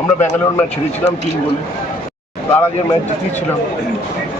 আমরা ব্যাঙ্গালোর ম্যাচ হেরেছিলাম 3 গোলে। তার আগের ম্যাচ জিতেছিলাম,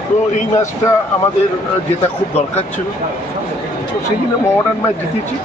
তো এই ম্যাচটা আমাদের জেতা খুব দরকার ছিল। তো সেই জন্য মোহামেডান ম্যাচ জিতেছি।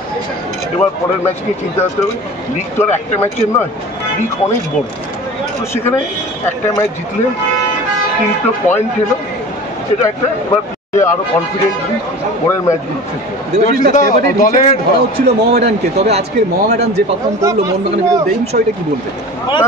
এবার পরের ম্যাচ নিয়ে চিন্তা করতে হবে। লিগ তো আর একটা ম্যাচের নয়, লিগ অনেক বড়। তো সেখানে একটা ম্যাচ জিতলে 3টে পয়েন্ট এলো, এটা একটা এবার আরো কনফিডেন্টলি পরের ম্যাচ জিতছে। দলের ধরা হচ্ছিল মোহামেডানকে, তবে আজকে মোহামেডান যে পারফর্ম করলো মোহনবাগানের বিরুদ্ধে, এই বিষয়টা কি বলতে?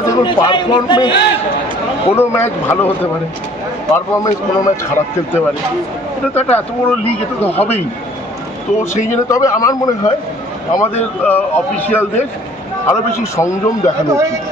দেখুন, পারফরমেন্স কোনো ম্যাচ ভালো হতে পারে, পারফরমেন্স কোনো ম্যাচ খারাপ খেলতে পারে। এটা তো একটা এত বড় লিগ, এটা তো হবেই। তো সেই জন্য তবে আমার মনে হয় আমাদের অফিসিয়ালদের আরও বেশি সংযম দেখানো উচিত।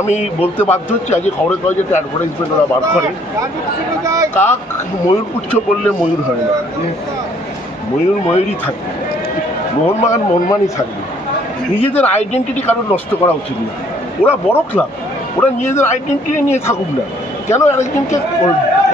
আমি বলতে বাধ্য হচ্ছি, আজকে খবরের কাগজে একটা অ্যাডভার্টাইজমেন্ট ওরা বার করে, কাক ময়ূর পুচ্ছ করলে ময়ূর হয় না, ময়ূর ময়ূরই থাকবে, মোহনবাগান মোহনবাগানই থাকবে। নিজেদের আইডেন্টিটি কারোর নষ্ট করা উচিত না। ওরা বড় ক্লাব, ওরা নিজেদের আইডেন্টিটি নিয়ে থাকুক না, কেন আরেকজনকে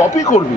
কপি করবে?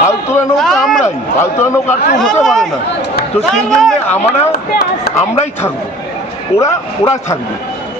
পালতোলা নৌকা আমরাই, পালতোলা নৌকা আর কেউ হতে পারে না। তো সেই জন্যে আমরাই থাকবো, ওরা থাকবে।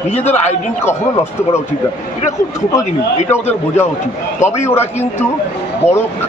নিজেদের আইডেন্টি কখনো নষ্ট করা উচিত না। এটা খুব ছোটো জিনিস, এটা ওদের বোঝা উচিত। তবেই ওরা কিন্তু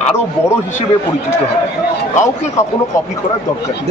আরও বড় হিসেবে পরিচিত হবে। কাউকে কখনো কপি করার দরকার নেই।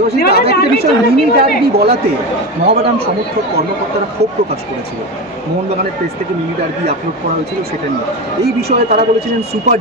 মিনি ডার্বি বলাতে মোহামেডান সমর্থক কর্মকর্তারা ক্ষোভ প্রকাশ করেছিল। মোহনবাগানের পেজ থেকে মিনি ডার্বি আপলোড করা হয়েছিল, সেটা নিয়ে এই বিষয়ে তারা বলেছিলেন সুপার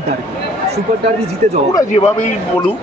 ডার্বি জিতে যাওয়া। ওরা যেভাবেই বলুক,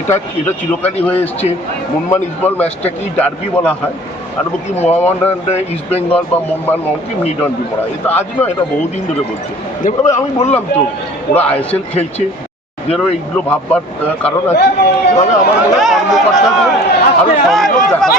এটা চিরকালই হয়ে এসছে। মোহনবাগান ইস্টবেঙ্গল ম্যাচটাকেই ডার্বি বলা হয়, আর কি মোহামেডান ইস্ট বেঙ্গল বা মোহনবাগানকে মিনি ডার্বি বলা হয়। এটা আজ নয়, এটা বহুদিন ধরে বলছে। তবে আমি বললাম তো, ওরা আইএসএল খেলছে, যেন এইগুলো ভাববার কারণ আছে। তবে আমার মনে হয় কর্মকর্তাদের আরো সংযোগ দেখা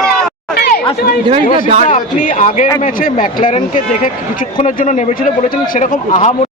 আপনি আগের ম্যাচে ম্যাকলারেনকে দেখে কিছুক্ষণের জন্য নেমেছিল, বলেছিলেন সেরকম আহামরি,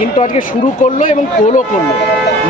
কিন্তু আজকে শুরু করলো এবং গোলও করলো।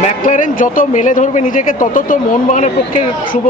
ম্যাকলারেন যত মেলে ধরবে নিজেকে, তত তো মোহনবাগানের পক্ষে শুভ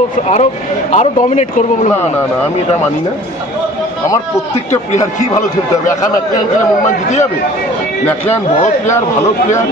আরো ডমিনেট করবো বলে। না, আমি এটা মানি না। আমার প্রত্যেকটা প্লেয়ার কি ভালো খেলতে হবে। একা ম্যাকলারেন খেলে মোহনবাগান জিতে যাবে? ম্যাকলারেন বড় প্লেয়ার, ভালো প্লেয়ার,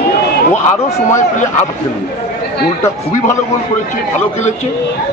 ও আরও সময় পেলে আরও খেলবে। গোলটা খুবই ভালো গোল করেছে, ভালো খেলেছে।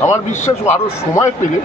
আমার বিশ্বাস ও আরও সময় পেলে,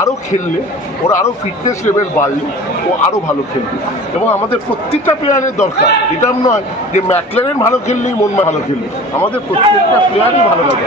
আরও খেললে, ওর আরও ফিটনেস লেভেল বাড়লে ও আরও ভালো খেলবে। এবং আমাদের প্রত্যেকটা প্লেয়ারের দরকার, এটা নয় যে ম্যাকলারেন ভালো খেললেই মোহনবাগান ভালো খেলবে। আমাদের প্রত্যেকটা প্লেয়ারই ভালো লাগে।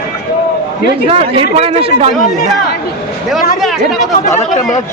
আরেকটা ম্যাচ